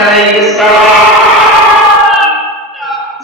আলাইহিস সালাম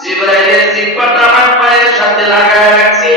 জিবরাইলের জিহ্বাটা আমার পায়ের সাথে লাগায় রাখছে।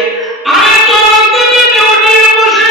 আমি তখন থেকে উঠে বসে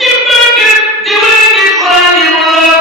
জিহ্বাকে জিবরাইলকে সরাই বললাম,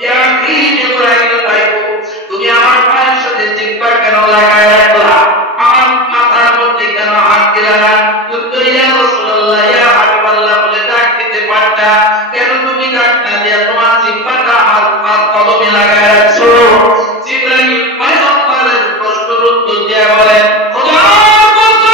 ইয়া আখি জিবরাইল ভাই, তুমি আমার পায়ের সাথে জিহ্বা কেন লাগায় রাখলা? আমার মাথার মধ্যে কেন হাত দিলা না? কিন্তু ইয়া রাসূলুল্লাহ, ইয়া হাবিবাল্লাহ বলে ডাক দিতে পারতা, কেন তুমি ডাক না দিয়া তোমার জিহ্বাটা আমার কদমে লাগায় রাখছো? জিবরাইল পয়গম্বরের প্রশ্নের উত্তর দিয়া বলে, খোদার কসম,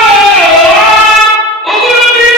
ওগো নবী,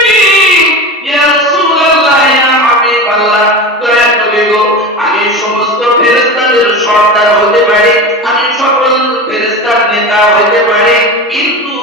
ইয়া রাসূলুল্লাহ, ইয়া হাবিবাল্লাহ, দয়া করে গো, আমি সমস্ত ফেরেশতাদের সর্দার হতে পারি, আমি সকল ফেরেশতার নেতা হতে পারি, কিন্তু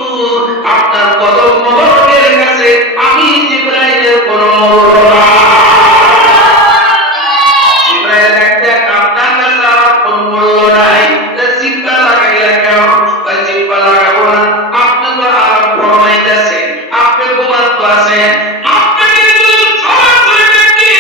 আপনার কদম মোবারকের কাছে আমি জিবরাইলের কোনো মূল্য না। জিবরাইল একটা আপনার কাছে আমার কোনো মূল্য নাই, চিন্তা লাগাইলা কেন? চিন্তা লাগাবো না, আপনি তো আমার ফরমাইতেছে, আপনি প্রমাণ তো আছে, আপনাকে যদি সরাসরি ডাকি,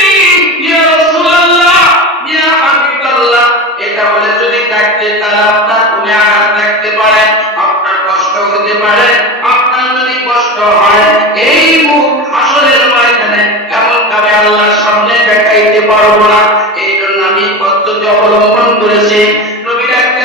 ইয়া রাসূলুল্লাহ, ইয়া হাবিবাল্লাহ এটা বলে যদি ডাকতে, তাহলে আপনার ঘুমে আঘাত লাগতে পারে, আপনার কষ্ট হতে পারে, আপনার যদি কষ্ট হয় এই মুখ হাসরের ময়দানে এমন ভাবে আল্লাহর সামনে দেখাইতে পারবো না। এই জন্য আমি পদ্ধতি অবলম্বন করেছি। নবী ডাকতে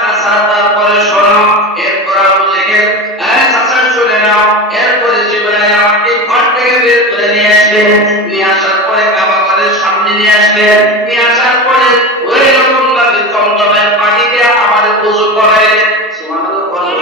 চাচা, তারপরে শোনো, এরপর আবু জেহেল, চাচা শুনে নাও, এরপরে জিবরাইল আমাকে ঘর থেকে বের করে নিয়ে আসবে, নিয়ে আসার পরে কাবা ঘরের সামনে নিয়ে আসবে, নিয়ে আসার পরে ওই রকম ভাবে চমচমের পানি দিয়ে আমার ওযু করাইলে, সুবহানাল্লাহ বলুন,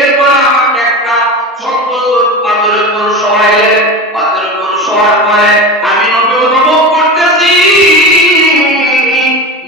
এরপর আমাকে একটা শক্ত পাথরের উপর শোয়াইলেন, পাথরের উপর শোয়ার পরে আমি নবী অনুভব করতেছি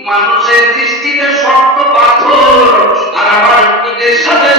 মানুষের দৃষ্টিতে শক্ত পাথর, আর আমার পিঠের সাথে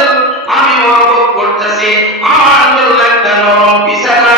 আমি অনুভব করতেছি আমার জন্য একটা নরম বিছানা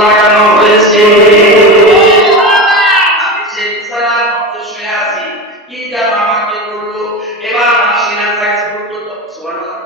লাগানো হয়েছে। আমি সেই বিছানার মধ্যে শুয়ে আছি, কি যেন আমাকে বললো, এবার আমার সিনার কাছে বললো, সুবহানাল্লাহ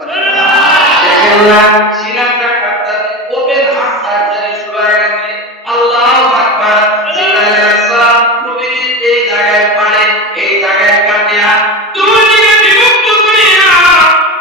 দেখেন না, সিনারটা কাটতে ওপেন হার্ট সার্জারি শুরু হয়ে গেছে। আল্লাহু আকবার। জিবরাইল আলাইহিস সালাম নবীর এই জায়গায় পারে, এই জায়গায় কাটিয়া দুই দিকে বিভক্ত করিয়া,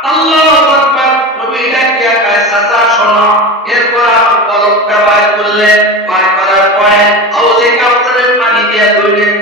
আল্লাহু আকবার, নবী ডাকিয়া কয়, চাচা শোনো, এরপর আমার পলকটা বাইর করলেন, বাইর করার পরে হাউজে কাউসারের পানি দিয়া ধরলেন,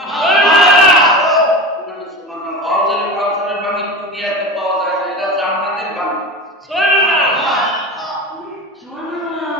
সুবহানাল্লাহ সুবহানাল্লাহ, হাউজে কাউসারের পানি দুনিয়াতে পাওয়া যায় না, এটা জান্নাতের পানি, সুবহানাল্লাহ সুবহানাল্লাহ,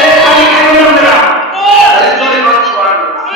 এই পানি কেমন না? আরে জোরে বল সুবহানাল্লাহ।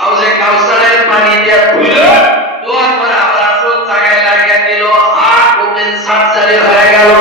হাউজে কাউসারের পানি দিয়া ধুইল, ধোয়ার পরে আবার আসল জায়গায় লাগিয়ে দিল, হার্ট ওপেন সার্জারি হয়ে গেল।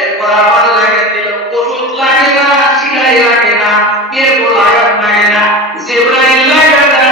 এরপর আবার লাগিয়ে দিল, ওষুধ লাগে না, সিলাই লাগে না, কেবল আঘাত লাগে না, জিবরাইল লাগে না,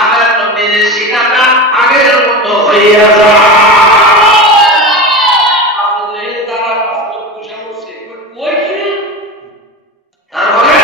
আঘাত নবীর সিনাটা আগের মতো হইয়া যায়। তারপরে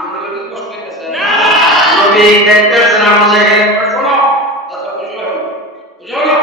আমরা কষ্ট পেতেছে না, নবী দেখতেছেন আবু জেহেল, শোনো, আচ্ছা বুঝলো না,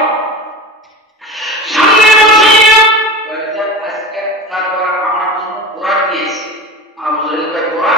সামনে বসিয়া আজকে তারপর আমার জন্য ঘোড়া দিয়েছে। আবু জেহেল ভাই ঘোড়া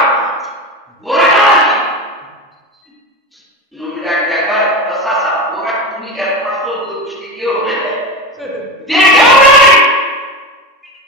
নবী ডাক দেখা, চাচা ঘোড়া তুমি কেন কষ্ট করতে কি হবে? দেখো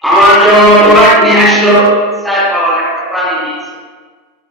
আমার জন্য ঘোড়া নিয়ে আসলো, স্যার পাওয়ার একটা প্রাণী দিয়েছে।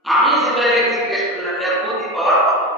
আমি জিবরাইলকে জিজ্ঞেস করলাম, এর প্রতি পাওয়ার কথা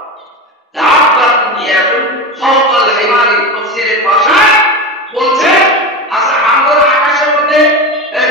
দাঁত নিয়ে আসুন, সকল হিমালয় তফসিরের ভাষায় বলছে, আচ্ছা আমাদের আকাশের মধ্যে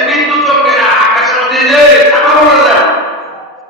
বিদ্যুৎ চমকে না, আকাশের মধ্যে যে ছাতা বলা যায়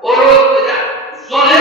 ওর জলে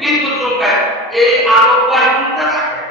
বিদ্যুৎ চমকায়, এই আলো কোনটা থাকে,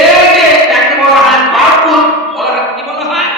এই যে এটাকে বলা হয় বারকুল, বলা হয় কি বলা হয়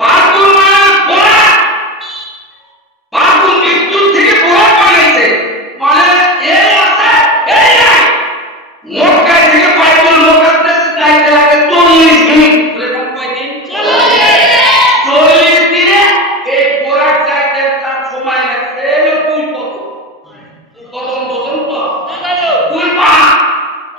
বারকুল, মানে পোড়া, বারকুল বিদ্যুৎ থেকে পোড়া বানাইছে, মানে এই আছে এই নাই, মক্কা থেকে বাইতুল মুকাদ্দাস যাইতে লাগে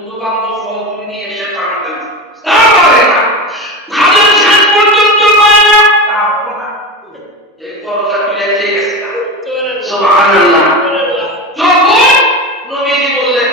বন্ধু বান্ধব সহযোগী নিয়ে এসে টানাতে তা পারে না, ভালো শেষ পর্যন্ত পায় না, তা হবে না। এই দরজা খুলে দিয়ে গেছে। সুবহানাল্লাহ। যখন নবীজি বললেন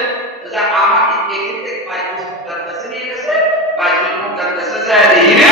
যে আমাকে এখানে বাইতুল মুকাদ্দাসে নিয়ে গেছে, বাইতুল মুকাদ্দাসে যায় দেখি রে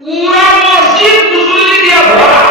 পুরা মসজিদ মুসল্লি দিয়ে ভরা।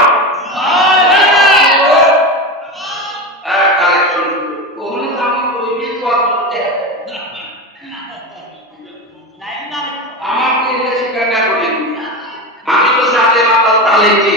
আমি তো সাথে মাতাল তালেছি,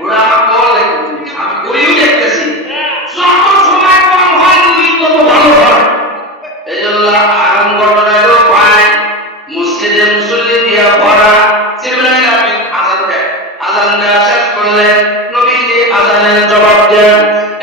ওরা আমার বলে আমি বইও দেখতেছি, যত সময় কম হয় তুমি তত ভালো হয়। এই জন্য আরাম ঘটনারও পায় মসজিদে মুসল্লি দিয়া ভরা। জিবরাইল আমিন আযান দেয়, আযান দেওয়া শেষ করলে নবীজি আযানের জবাব দেন।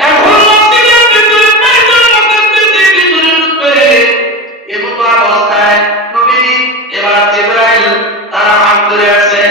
এখন মসজিদের ভিতরে বাইতুল মুকাদ্দাসের ভিতরে ঢুকবে, এমন অবস্থায় নবীজি এবার জিবরাইল তারা হাত ধরে আছে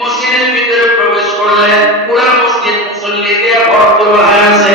মসজিদের ভিতরে প্রবেশ করলেন। পুরা মসজিদ মুসল্লি দিয়ে ভরপুর হয়ে আছে।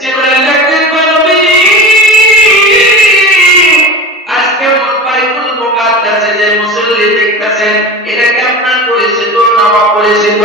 জিবরাইল দেখতেন নবীজি আজকে বাইতুল মুকাদ্দাসে যে মুসল্লি দেখতেছেন এটা কি আপনার পরিচিত না অপরিচিত?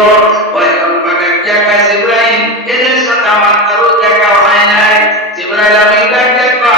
দেখা জিবরাইল এদের সাথে আমার কারো দেখা হয় নাই। জিবরাইল আমি দেখবা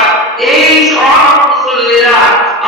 এই সব মুসল্লিরা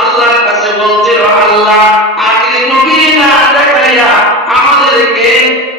আল্লাহর কাছে বলছিল, আল্লাহ আগে নবী না দেখাইয়া আমাদেরকে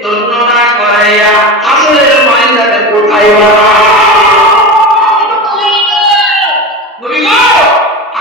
ধন্য না করাইয়া হাসরের ময়দানে উঠাইবা। নবী গো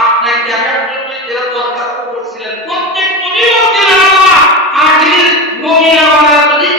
আপনি দেখার জন্য এরা দরখাস্ত করছিলেন, প্রত্যেক নবী বলছিলেন আল্লাহ আগে নবী আমাদের যদি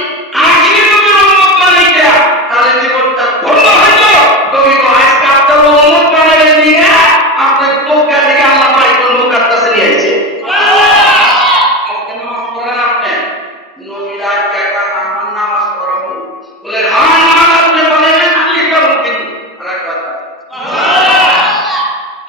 আগে নবীর উম্মত বানাইতে তাহলে জীবনটা ধন্য হইতো। নবী গো আজকে আপনার উম্মত বানাইলেন নিয়ে আপনার মক্কা থেকে আল্লাহ বাইতুল মুকাদ্দাসে নিয়ে আসছে। আজকে নামাজ পড়েন আপনি, নবী ডাক দেখা আমার নামাজ পড়াবো বলে হ্যাঁ নামাজ আপনি পড়েন আমি কেমন কিন্তু আর কথা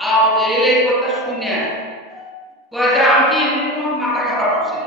আমাদের এই কথা শুনে কয় যে আমি মাথা খারাপ করছি।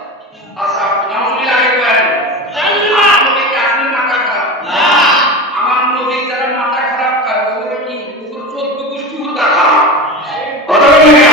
আচ্ছা আপনি নাউজুবিল্লাহ আগে করেন আপনি কি আপনি মাথা খারাপ না? আমার নবী যারা মাথা খারাপ করে ওগুলো কি ওগুলো 14 গোষ্ঠী হুদা খারাপ কথা বলি না।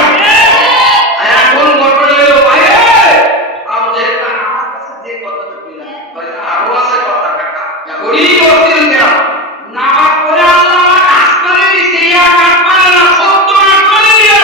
এখন ঘটনা হলো ভাই আমাদের আমার কাছে যে কথাটা বললাম আরো আছে কথা কাকা ওই বলছিলেন কেন নামাজ পড়ে আল্লাহ আসমানে নিচে আকাশ পারে না, সত্য আসমানে দিয়ে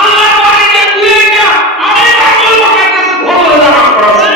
আল্লাহ বাড়িতে ঘুরে গিয়া আমি বাইতুল মুকাদ্দাসে ভোরে নামাজ পড়াছি।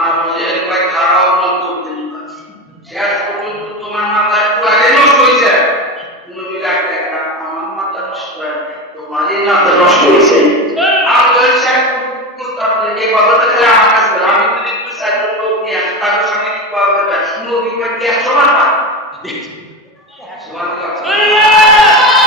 আর এর কয় খারাপ মন্তব্য দিন শেষ পর্যন্ত তোমার মাথায় পুরো আগে নষ্ট হয়েছে। নবী ডাক দেখা আমার মাথা নষ্ট হয় তোমারই মাথা নষ্ট হয়েছে। আর ওই শেখ মুস্তাফা এই কথাটা খেলে আমার কাছে বলে আমি যদি 2-4 লোক নিয়ে আসি তাদের সঙ্গে কি পাবে নবী কয় 100 মাথা সুবহানাল্লাহ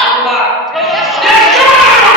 আল্লাহ 100 মাথা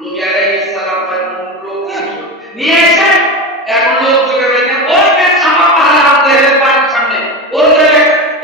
নবী আলাইহিস সালাম লোক নিয়ে এসে এখন লোক জোগাড় করে ওই কে সামা পাহাড় আমাদের বাড়ির সামনে ওই যে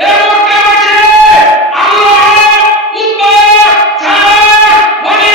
এই মক্কা আছে আল্লাহ উম্মাহ ছাড় বলে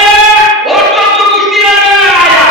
ওর যত গোষ্ঠী আছে আয়া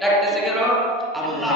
দেখতেছে কেন আল্লাহ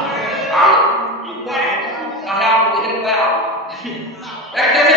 তাহলে আমাদের দেখতেছে